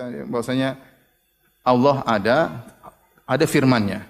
kata bahwasanya Allah ada firman-Nya.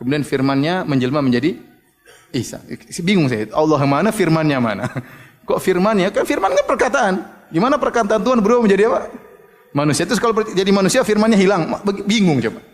Kemudian firman-Nya menjelma menjadi Isa. Bingung saya, Allah yang mana, firman-Nya mana? Kok firman-Nya? Kan firman kan perkataan. Gimana perkataan Tuhan berubah menjadi apa? Manusia. Terus kalau jadi manusia firman-Nya hilang, bingung coba.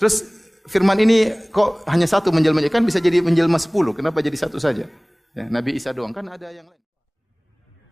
Terus firman ini kok hanya satu menjelma, kan bisa jadi menjelma 10. Kenapa jadi satu saja? Ya, Nabi Isa doang, kan ada yang lain.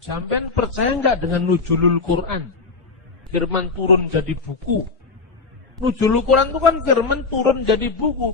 Sampean percaya enggak dengan nuzulul Quran? Firman turun jadi buku. Nuzulul Quran itu kan firman turun jadi buku.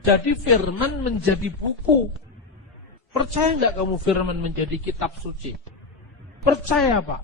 Jadi firman menjadi buku. Percaya enggak kamu firman menjadi kitab suci? Percaya, Pak.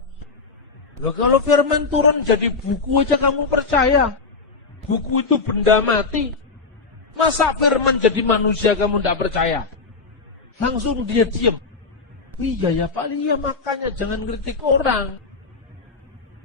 Loh, kalau firman turun jadi buku aja kamu percaya. Buku itu benda mati. Masa firman jadi manusia kamu enggak percaya? Langsung dia diam. Iya ya Pak, iya makanya jangan kritik orang.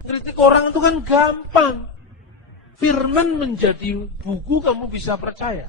Kritik orang itu kan gampang. Firman menjadi buku kamu bisa percaya.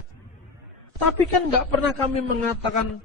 Tapi kan nggak pernah kami mengatakan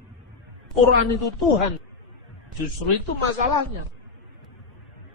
Quran itu Tuhan. Justru itu masalahnya.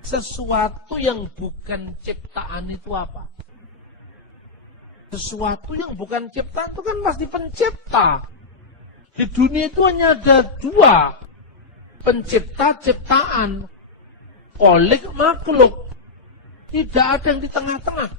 Sesuatu yang bukan ciptaan itu apa? Sesuatu yang bukan ciptaan itu kan pasti pencipta. Di dunia itu hanya ada dua. Pencipta, ciptaan. Kholik, makhluk. Tidak ada yang di tengah-tengah.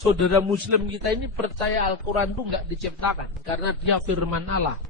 Saudara Muslim kita ini percaya Al-Quran itu nggak diciptakan. Karena dia firman Allah.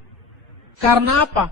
Karena apa?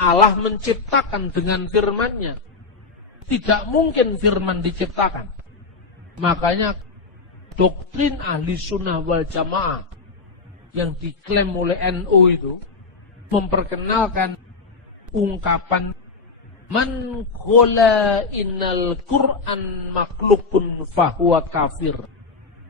Allah menciptakan dengan firman-Nya. Tidak mungkin firman diciptakan. Makanya doktrin ahli sunnah wal jamaah yang diklaim oleh NU itu memperkenalkan ungkapan man qala innal Qur'an makhlukun fahuwa kafir.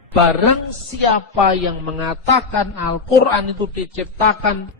Barang siapa yang mengatakan Al-Quran itu diciptakan,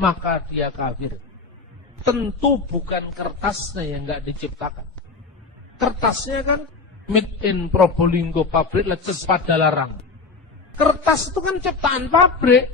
maka dia kafir. Tentu bukan kertasnya yang nggak diciptakan. Kertasnya kan made in Probolinggo, pabrik leces Padalarang. Kertas itu kan ciptaan pabrik.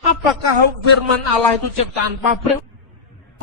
Apakah firman Allah itu ciptaan pabrik?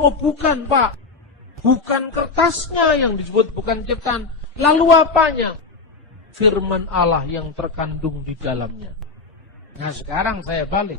Oh bukan Pak. Bukan kertasnya yang disebut bukan ciptaan. Lalu apanya? Firman Allah yang terkandung di dalamnya. Nah sekarang saya balik.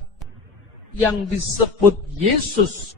Yang disebut Yesus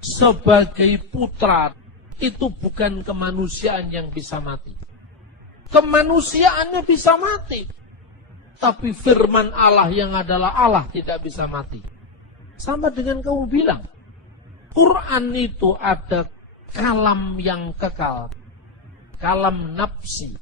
sebagai putra itu bukan kemanusiaan yang bisa mati. Kemanusiaannya bisa mati. Tapi firman Allah yang adalah Allah tidak bisa mati. Sama dengan kamu bilang. Quran itu ada kalam yang kekal. Kalam nafsi.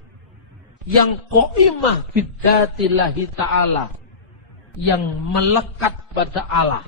Yang qaimah bidzatillahi ta'ala. Yang melekat pada Allah.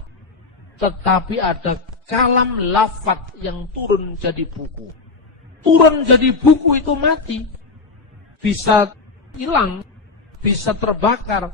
Tetapi ada kalam lafaz yang turun jadi buku. Turun jadi buku itu mati. Bisa hilang. Bisa terbakar.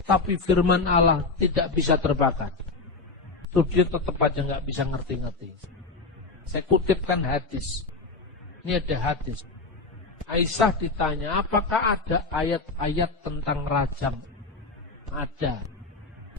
Tapi firman Allah tidak bisa terbakar. Itu dia tetap aja nggak bisa ngerti-ngerti. Saya kutipkan hadis. Ini ada hadis. Aisyah ditanya, apakah ada ayat-ayat tentang rajam? Ada.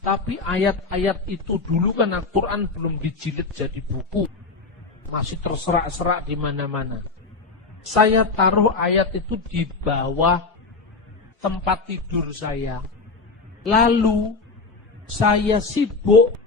Tapi ayat-ayat itu dulu kan Al-Quran belum dijilid jadi buku. Masih terserak-serak di mana-mana. Saya taruh ayat itu di bawah tempat tidur saya. Lalu saya sibuk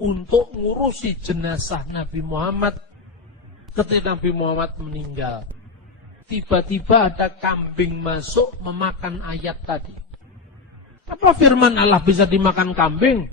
untuk ngurusi jenazah Nabi Muhammad ketika Nabi Muhammad meninggal. Tiba-tiba ada kambing masuk memakan ayat tadi. Apa firman Allah bisa dimakan kambing?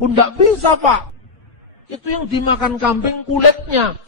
Tidak bisa Pak. Itu yang dimakan kambing kulitnya.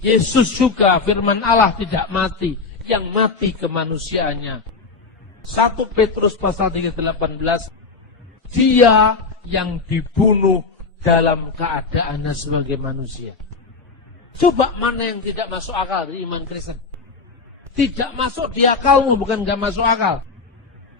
Yesus juga firman Allah tidak mati. Yang mati kemanusiaannya. 1 Petrus pasal 3:18. Dia yang dibunuh dalam keadaannya sebagai manusia. Coba mana yang tidak masuk akal di iman Kristen? Tidak masuk di akalmu, bukan gak masuk akal.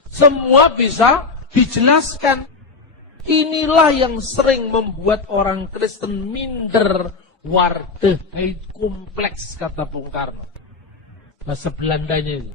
Semua bisa dijelaskan. Inilah yang sering membuat orang Kristen minder. Waardigheid kompleks, kata Bung Karno. Bahasa Belandanya itu.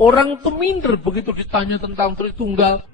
Orang itu minder begitu ditanya tentang Tritunggal.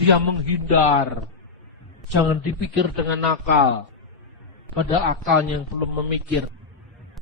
Dia menghindar. Jangan dipikir dengan akal. Padahal akalnya yang belum memikir.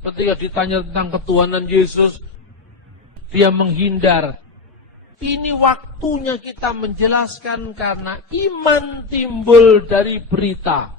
Ketika ditanya tentang ketuhanan Yesus, dia menghindar. Ini waktunya kita menjelaskan karena iman timbul dari berita.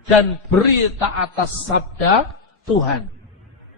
Dan berita atas sabda Tuhan.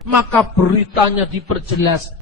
Maka beritanya diperjelas.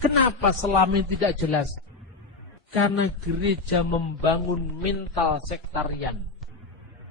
Kenapa selama ini tidak jelas? Karena gereja membangun mental sektarian.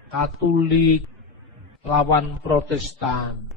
Katolik lawan Protestan.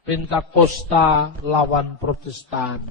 Pentakosta lawan Protestan.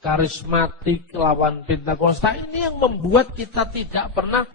Karismatik lawan Pentakosta. Ini yang membuat kita tidak pernah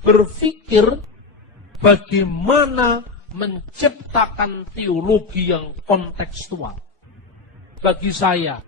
berpikir bagaimana menciptakan teologi yang kontekstual. Bagi saya,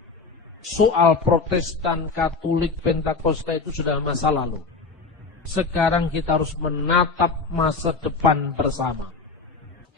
soal Protestan, Katolik, Pentakosta itu sudah masa lalu. Sekarang kita harus menatap masa depan bersama.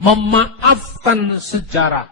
Memaafkan sejarah.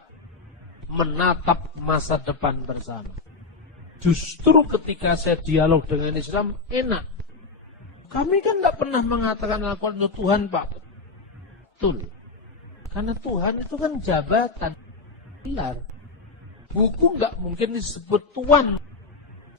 Menatap masa depan bersama. Justru ketika saya dialog dengan Islam, enak. Kami kan tidak pernah mengatakan lakukan untuk Tuhan, Pak. Betul. Karena Tuhan itu kan jabatan. Pilar. Buku nggak mungkin disebut Tuan.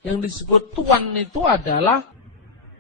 Yang disebut Tuan itu adalah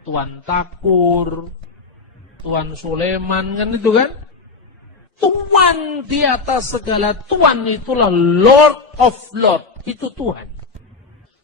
Tuan Takur, Tuan Sulaiman, kan itu kan? Tuan di atas segala Tuan itulah Lord of Lord. Itu Tuhan.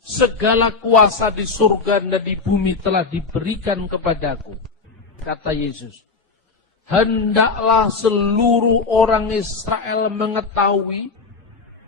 Segala kuasa di surga dan di bumi telah diberikan kepadaku. Kata Yesus. Hendaklah seluruh orang Israel mengetahui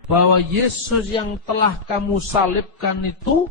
bahwa Yesus yang telah kamu salibkan itu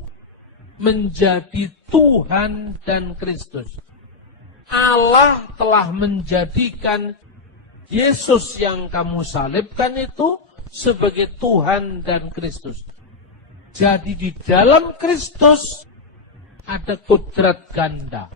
menjadi Tuhan dan Kristus. Allah telah menjadikan Yesus yang kamu salibkan itu sebagai Tuhan dan Kristus. Jadi di dalam Kristus ada kodrat ganda.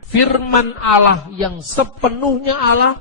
Firman Allah yang sepenuhnya Allah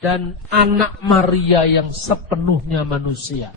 dan anak Maria yang sepenuhnya manusia.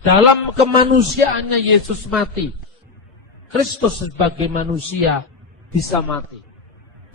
Dalam kemanusiaannya Yesus mati. Kristus sebagai manusia bisa mati.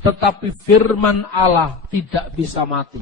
Tetapi firman Allah tidak bisa mati.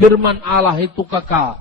Firman Allah itu kekal.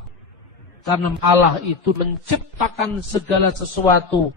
Karena Allah itu menciptakan segala sesuatu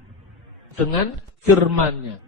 dengan firman-Nya.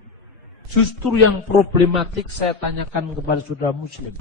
Justru yang problematik saya tanyakan kepada saudara muslim.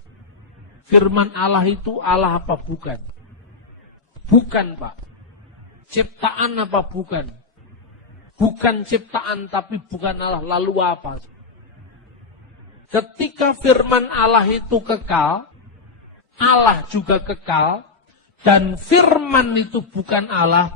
Firman Allah itu Allah apa bukan? Bukan, Pak. Ciptaan apa bukan? Bukan ciptaan tapi bukan Allah. Lalu apa? Ketika firman Allah itu kekal, Allah juga kekal, dan firman itu bukan Allah,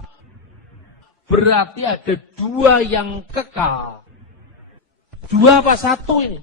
berarti ada dua yang kekal. Dua apa satu ini?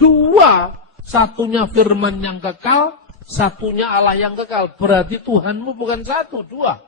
Dua. Satunya firman yang kekal, satunya Allah yang kekal. Berarti Tuhanmu bukan satu, dua.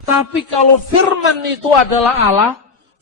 Tapi kalau firman itu adalah Allah,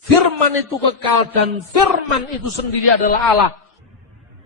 firman itu kekal, dan firman itu sendiri adalah Allah.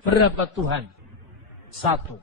Berapa Tuhan? Satu.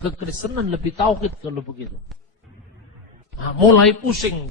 Kekristenan lebih tauhid kalau begitu. Nah, mulai pusing.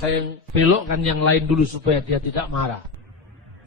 Saya belokkan yang lain dulu supaya dia tidak marah.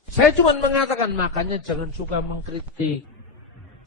Saya cuma mengatakan, makanya jangan suka mengkritik.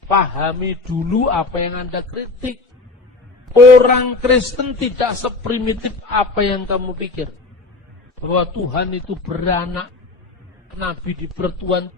Pahami dulu apa yang Anda kritik. Orang Kristen tidak seprimitif apa yang kamu pikir. Bahwa Tuhan itu beranak, Nabi dipertuan.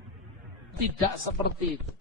Tidak seperti itu.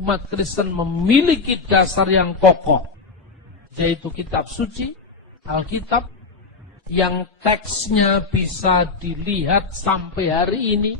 Umat Kristen memiliki dasar yang kokoh. Yaitu kitab suci, Alkitab, yang teksnya bisa dilihat sampai hari ini.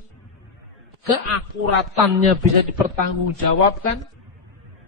Keakuratannya bisa dipertanggungjawabkan.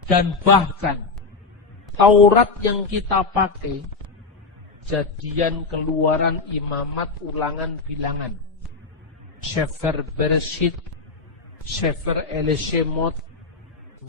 Dan bahkan Taurat yang kita pakai, Jadian, Keluaran, Imamat, Ulangan, Bilangan, Sefer Bereshit, Sefer Elishemot,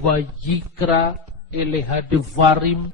Wayikra, Elehadevarim,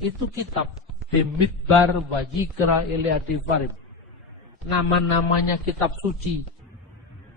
itu kitab Bemidbar, Wayikra, Elehadevarim. Nama-namanya kitab suci.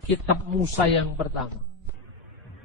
Kitab Musa yang pertama.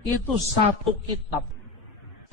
Itu satu kitab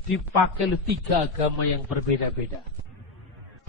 dipakai oleh tiga agama yang berbeda-beda.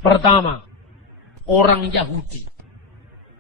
Pertama, orang Yahudi.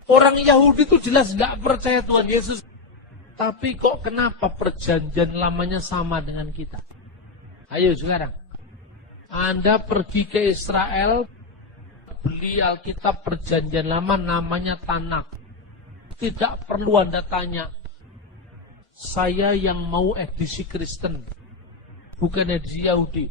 Orang Yahudi itu jelas nggak percaya Tuhan Yesus. Tapi kok kenapa perjanjian lamanya sama dengan kita? Ayo sekarang. Anda pergi ke Israel, beli Alkitab perjanjian lama namanya Tanakh. Tidak perlu Anda tanya, saya yang mau edisi Kristen, bukan edisi Yahudi.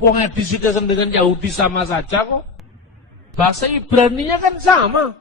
Wong edisi Kristen dengan Yahudi sama saja kok. Bahasa Ibraninya kan sama.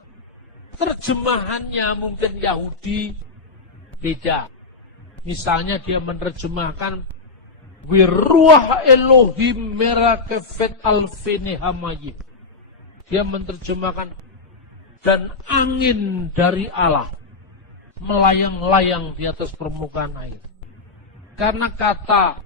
Terjemahannya mungkin Yahudi beda. Misalnya dia menerjemahkan Wiruah Elohim merakefet alfini hamayim. Dia menerjemahkan dan angin dari Allah melayang-layang di atas permukaan air. Karena kata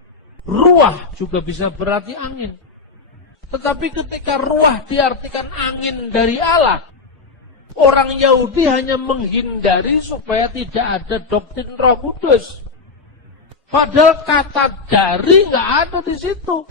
ruah juga bisa berarti angin. Tetapi ketika ruah diartikan angin dari Allah, orang Yahudi hanya menghindari supaya tidak ada doktrin Roh Kudus. Padahal kata dari nggak ada di situ.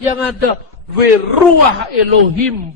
Yang ada Wiruah Elohim,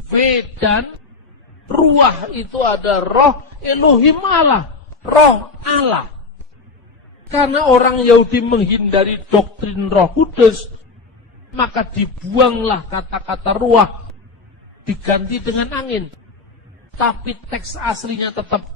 dan ruah itu ada roh Elohim Allah, roh Allah. Karena orang Yahudi menghindari doktrin Roh Kudus, maka dibuanglah kata-kata ruah, diganti dengan angin. Tapi teks aslinya tetap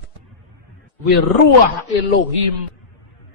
Wiruah Elohim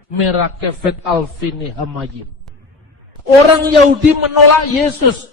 merakefet alfini hamayim. Orang Yahudi menolak Yesus,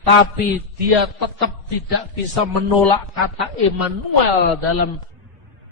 tapi dia tetap tidak bisa menolak kata Emmanuel dalam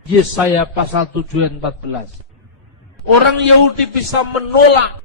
Yesaya pasal 7 ayat 14. Orang Yahudi bisa menolak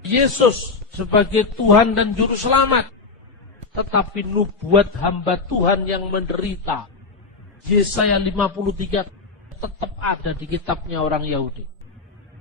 Yesus sebagai Tuhan dan Juru Selamat, tetapi nubuat hamba Tuhan yang menderita, Yesaya 53, tetap ada di kitabnya orang Yahudi.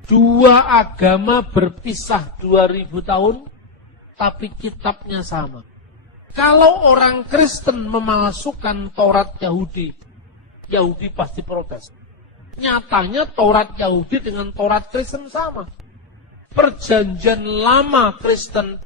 Dua agama berpisah 2000 tahun, tapi kitabnya sama. Kalau orang Kristen memalsukan Taurat Yahudi, Yahudi pasti protes. Nyatanya Taurat Yahudi dengan Taurat Kristen sama. Perjanjian lama Kristen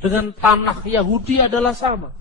dengan tanah Yahudi adalah sama.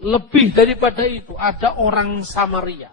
Lebih daripada itu, ada orang Samaria.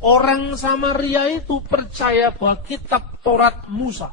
Orang Samaria itu percaya bahwa kitab Taurat Musa.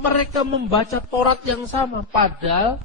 Mereka membaca Taurat yang sama, padahal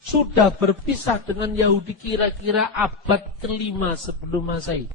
sudah berpisah dengan Yahudi kira-kira abad ke-5 sebelum Masehi.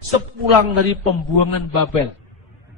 Sepulang dari pembuangan Babel.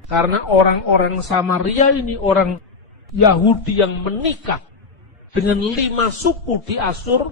Karena orang-orang Samaria ini orang Yahudi yang menikah dengan 5 suku di Asur,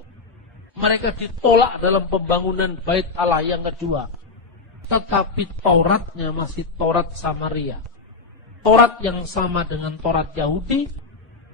mereka ditolak dalam pembangunan Bait Allah yang kedua. Tetapi Tauratnya masih Taurat Samaria. Taurat yang sama dengan Taurat Yahudi,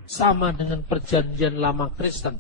sama dengan perjanjian lama Kristen.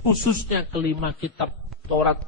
Khususnya kelima kitab Taurat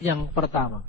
yang pertama.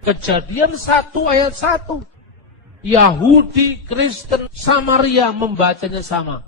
Kejadian 1 ayat 1. Yahudi, Kristen, Samaria membacanya sama.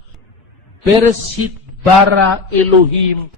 Bereshit bara Elohim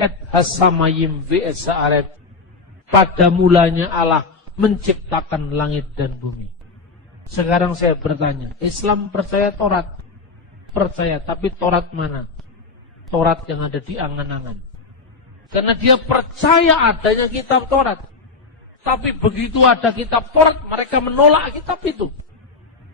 et hasamayim ve'esa'aret. Pada mulanya Allah menciptakan langit dan bumi. Sekarang saya bertanya, Islam percaya Taurat? Percaya, tapi Taurat mana? Taurat yang ada di angan-angan. Karena dia percaya adanya kitab Taurat. Tapi begitu ada kitab Taurat, mereka menolak kitab itu.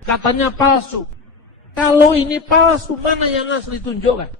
Katanya palsu. Kalau ini palsu, mana yang asli tunjukkan?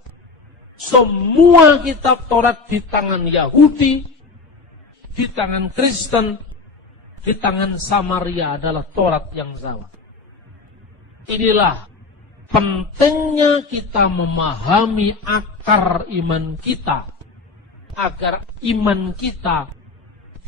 Semua kitab Taurat di tangan Yahudi, di tangan Kristen, di tangan Samaria adalah Taurat yang sama. Inilah pentingnya kita memahami akar iman kita, agar iman kita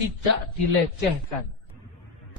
tidak dilecehkan.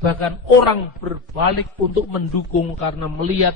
Bahkan orang berbalik untuk mendukung karena melihat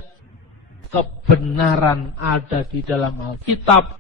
kebenaran ada di dalam Alkitab,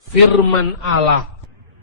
firman Allah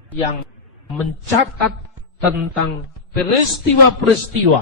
yang mencatat tentang peristiwa-peristiwa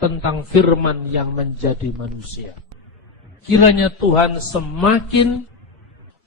tentang firman yang menjadi manusia. Kiranya Tuhan semakin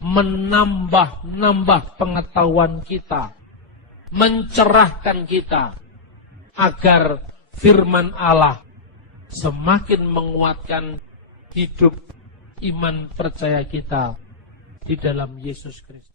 menambah pengetahuan kita, mencerahkan kita, agar firman Allah semakin menguatkan hidup iman percaya kita di dalam Yesus Kristus.